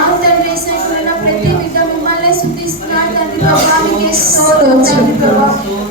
అవును తండ్రి, సైకున్న ప్రతి బిడ్డ మిమ్మల్ని స్తుతిస్తున్నారు తండ్రి ప్రభా, మీకే స్తోత్రం తండ్రి ప్రభా.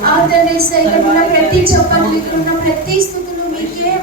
అవును తండ్రి, సైకున్న ప్రతి చప్పట్లు ఇక్కడ ప్రతి స్తుతులు మీకే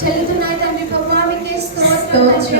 చెల్లుతున్నాయి తండ్రి ప్రభా, మీకే స్తోత్రం తండ్రి.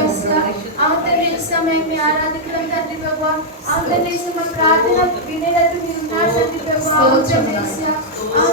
అవును తండ్రి, సమయం మీ ఆరాధికులం తండ్రి ప్రభా. అవును తండ్రి, మా ప్రార్థన వినేటట్టు మీరు ఉన్నారు తండ్రి ప్రభా. అవును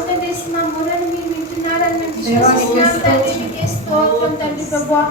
తండ్రి, మా మొరను మీరు వింటున్నారని మేము విశ్వసిస్తున్నాం తండ్రి, మీకే స్తోత్రం తండ్రి ప్రభా.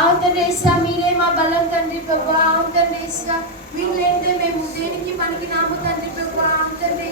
అవును తండ్రి, మీరే మా బలం తండ్రి ప్రభా. అవును తండ్రి, మీరు లేదే మేము దేనికి మనకి నాము తండ్రి ప్రభా. అవును తండ్రి,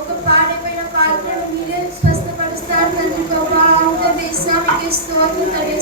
ఒక పాడైపోయిన పాత్రను మీరే స్వస్థపరుస్తారు తండ్రి ప్రభా. అవును తండ్రి, మీకే స్తోత్రం తండ్రి.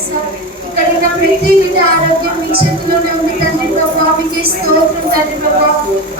ఇక్కడ ఉన్న ప్రతి బిడ్డ ఆరోగ్యం మీ చేతిలోనే ఉంది తండ్రి ప్రభా, మీకే స్తోత్రం తండ్రి ప్రభా.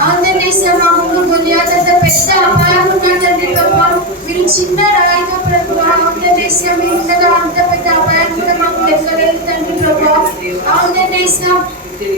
అవును తండ్రి, మా ముందు గొలియాతంత పెద్ద అపాయం ఉన్న తండ్రి ప్రభా, మీరు చిన్న రాయిగా ప్రభా. అవును తండ్రి, మీరు ఉండగా అంత పెద్ద అపాయం కూడా మాకు లెక్కలేదు తండ్రి ప్రభా. అవును తండ్రి,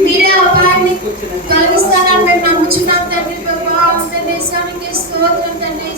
మీరే అపాయాన్ని కలిగిస్తానని మేము నమ్ముచున్నాం తండ్రి ప్రభా. అవును తండ్రి, మీకే స్తోత్రం తండ్రి.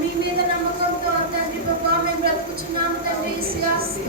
మీ మీద నమ్మకంతో తండ్రి ప్రభా మేము బ్రతుకుచున్నాము తండ్రి.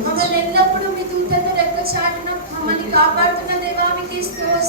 మమ్మల్ని ఎల్లప్పుడూ మీ దూతతో రెక్క చాటున మమ్మల్ని కాపాడుతున్న దేవా, మీకే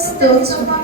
స్తోత్రం.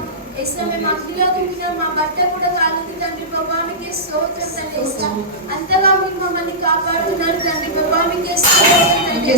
మేము అగ్నిలో దిగిన మా బట్ట కూడా కాలేదు తండ్రి ప్రభా, మీకే స్తోత్రం తండ్రి. అంతగా మీరు మమ్మల్ని కాపాడుతున్నారు తండ్రి ప్రభా, మీకే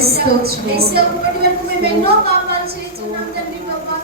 స్తోత్రం. ఇప్పటి వరకు మేము ఎన్నో పాపాలు చేస్తున్నాం తండ్రి ప్రభా.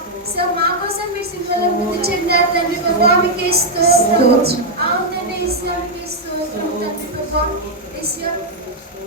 మా కోసం మీరు సిలువలో మృతి చెందారు తండ్రి ప్రభా, మీకే స్తోత్రం. అవును తండ్రి, మీకే స్తోత్రం తండ్రి ప్రభా.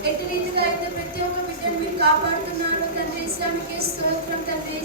ఎట్టి రీతిగా అయితే ప్రతి ఒక్క బిడ్డను మీరు కాపాడుతున్నారు తండ్రి, మీకే స్తోత్రం తండ్రి.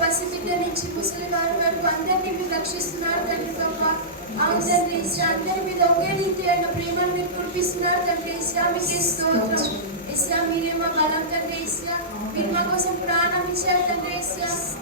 పసి బిడ్డ నుంచి ముసలి వారి వరకు అందరినీ మీరు రక్షిస్తున్నారు తండ్రి ప్రభా. అవును తండ్రి, అందరి మీద ఒకే రీతి అయిన ప్రేమను మీరు కురిపిస్తున్నారు తండ్రి, మీకే స్తోత్రం. మీరే మా బలం తండ్రి, మీరు మా కోసం ప్రాణం ఇచ్చారు తండ్రి,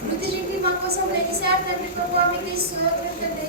మృతి నుండి మా కోసం లేచారు తండ్రి ప్రభా, మీకే స్తోత్రం తండ్రి.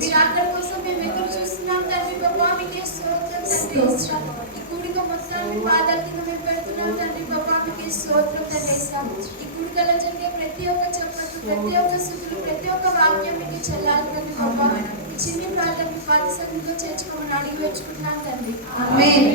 మీరు అక్కడి కోసం మేము ఎదురు చూస్తున్నాం తండ్రి ప్రభా, మీకే స్తోత్రం తండ్రి. ఈ కూడిక మొత్తాన్ని పాదాల కింద మేము పెడుతున్నాం తండ్రి ప్రభా, మీకే స్తోత్రం తండ్రి. ఈ కూడికలో జరిగే ప్రతి ఒక్క చెప్పట్లు, ప్రతి ఒక్క స్థుతులు, ప్రతి ఒక్క వాక్యం మీకు చెల్లాలి తండ్రి ప్రభా. ఈ చిన్ని ప్రార్థన మీ పాద సన్నిధిలో చేర్చుకోమని అడిగి వేచుకుంటున్నాను తండ్రి. ఆమేన్.